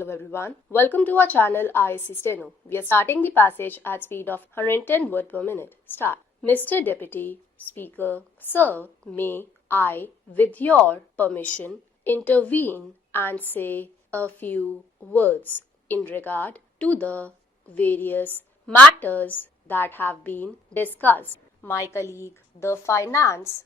Hello everyone, welcome to our channel ISC Steno. We are starting the passage at speed of 110 words per minute. Start. Mr. Deputy Speaker, Sir, may I, with your permission, intervene and say a few words in regard to the various matters that have been discussed. My colleague, the Finance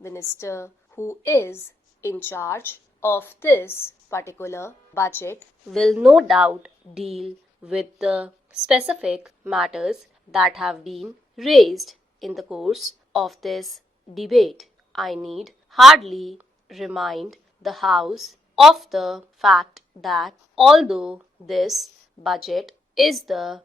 Minister, who is in charge of this particular budget, will no doubt deal with the specific matters that have been raised in the course of this debate. I need hardly remind the House of the fact that although this budget is the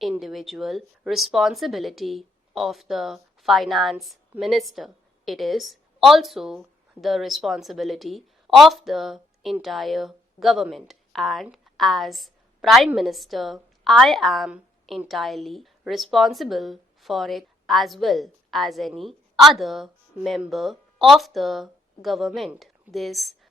individual responsibility of the Finance Minister, it is also the responsibility of the entire government, and as Prime Minister, I am entirely responsible for it as well as any other member of the government. This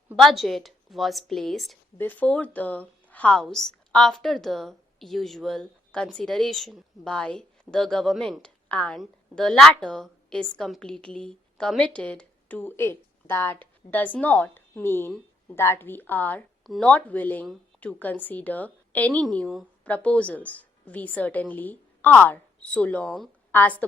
budget was placed before the House after the usual consideration by the government, and the latter is completely committed to it. That does not mean that we are not willing to consider any new proposals. We certainly are, so long as the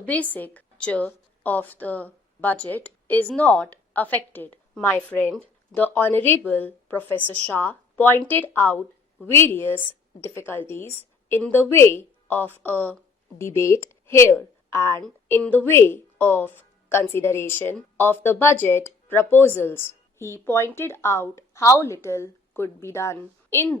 basic structure of the budget is not affected. My friend, the Honorable Professor Shah, pointed out various difficulties in the way of a debate here and in the way of consideration of the budget proposals. He pointed out how little could be done in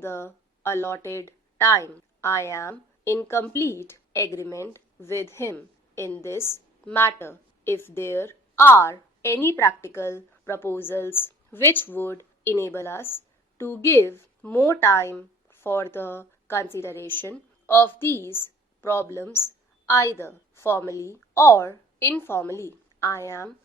the allotted time. I am in complete agreement with him in this matter. If there are any practical proposals which would enable us to give more time for the consideration of these problems, either formally or informally, I am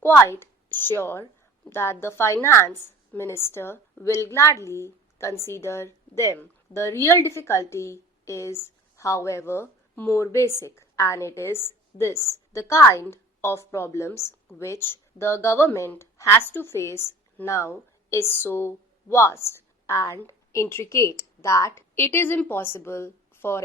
quite sure that the Finance Minister will gladly consider them. The real difficulty is, however, more basic, and it is this: the kind of problems which the government has to face now is so vast and intricate that it is impossible for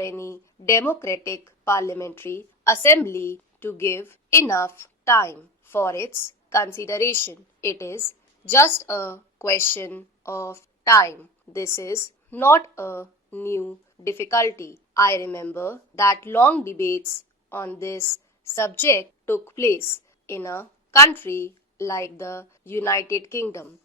any democratic parliamentary assembly to give enough time for its consideration. It is just a question of time. This is not a new difficulty. I remember that long debates on this subject took place in a country like the United Kingdom,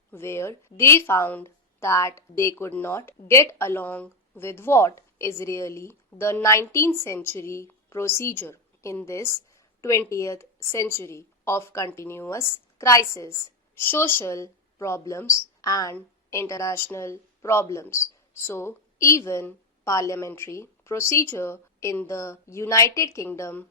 where they found that they could not get along with what is really the 19th century procedure in this 20th century of continuous crisis, social problems, and international problems. So, even parliamentary procedure in the United Kingdom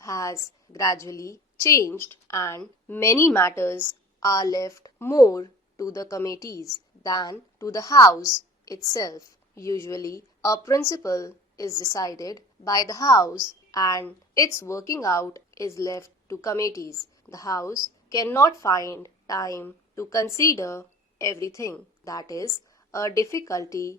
has gradually changed, and many matters are left more to the committees than to the House itself. Usually, a principle is decided by the House and its working out is left to committees. The House cannot find time to consider everything. That is a difficulty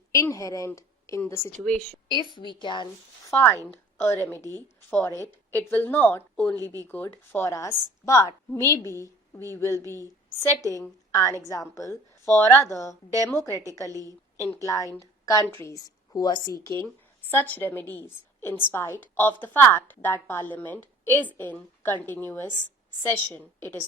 inherent in the situation. If we can find a remedy for it, it will not only be good for us, but maybe we will be setting an example for other democratically inclined countries who are seeking such remedies, in spite of the fact that Parliament is in continuous session. It is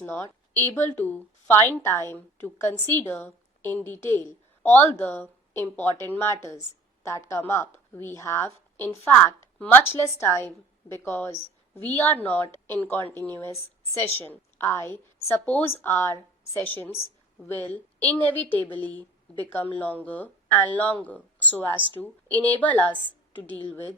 not able to find time to consider in detail all the important matters that come up. We have, in fact, much less time because we are not in continuous session. I suppose our sessions will inevitably become longer and longer so as to enable us to deal with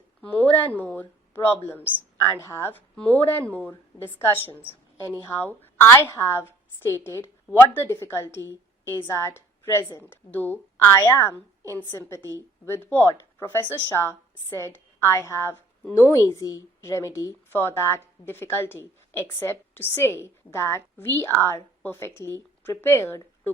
more and more problems and have more and more discussions. Anyhow, I have stated what the difficulty is at present. Though I am in sympathy with what Professor Shah said, I have no easy remedy for that difficulty except to say that we are perfectly prepared to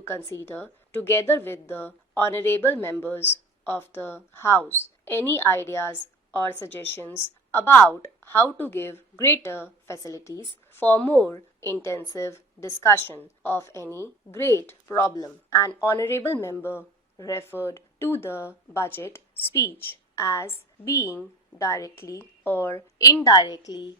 consider, together with the honorable members of the House, any ideas or suggestions about how to give greater facilities for more intensive discussion of any great problem. An honorable member referred to the budget speech as being directly or indirectly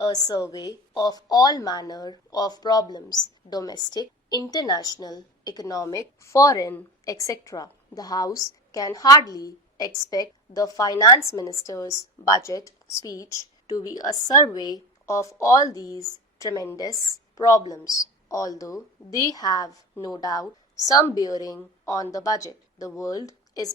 a survey of all manner of problems, domestic, international, economic, foreign, etc. The House can hardly expect the finance minister's budget speech to be a survey of all these tremendous problems, although they have no doubt some bearing on the budget. The world is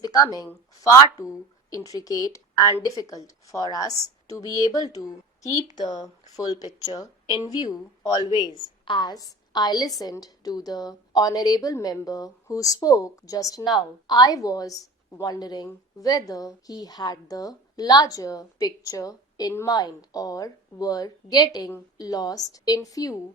becoming far too intricate and difficult for us to be able to keep the full picture in view always. As I listened to the honorable member who spoke just now, I was wondering whether he had the larger picture in mind or were getting lost in few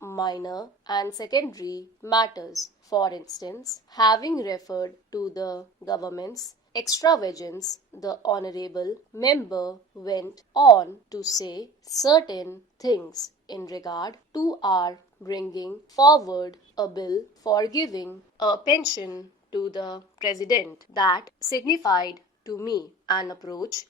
minor and secondary matters. For instance, having referred to the government's extravagance, the honorable member went on to say certain things in regard to our bringing forward a bill for giving a pension to the president that signified to me an approach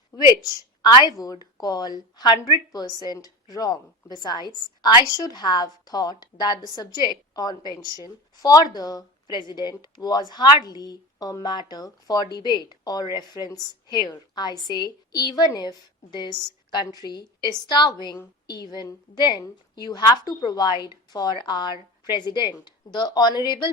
which I would call 100% wrong. Besides, I should have thought that the subject on pension for the president was hardly a matter for debate or reference here. I say, even if this country is starving, even then you have to provide for our president. The honorable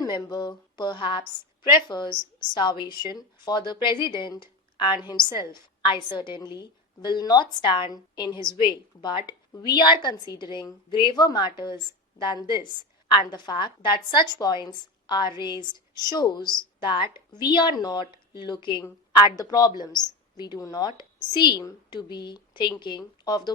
member perhaps prefers starvation for the president and himself. I certainly will not stand in his way, but we are considering graver matters than this, and the fact that such points are raised shows that we are not looking at the problems. We do not seem to be thinking of the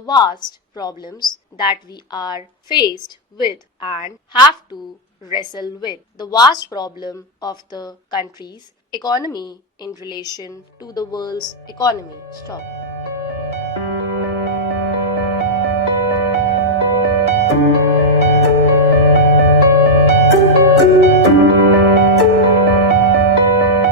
vast problems that we are faced with and have to wrestle with. The vast problem of the country's economy in relation to the world's economy. Stop.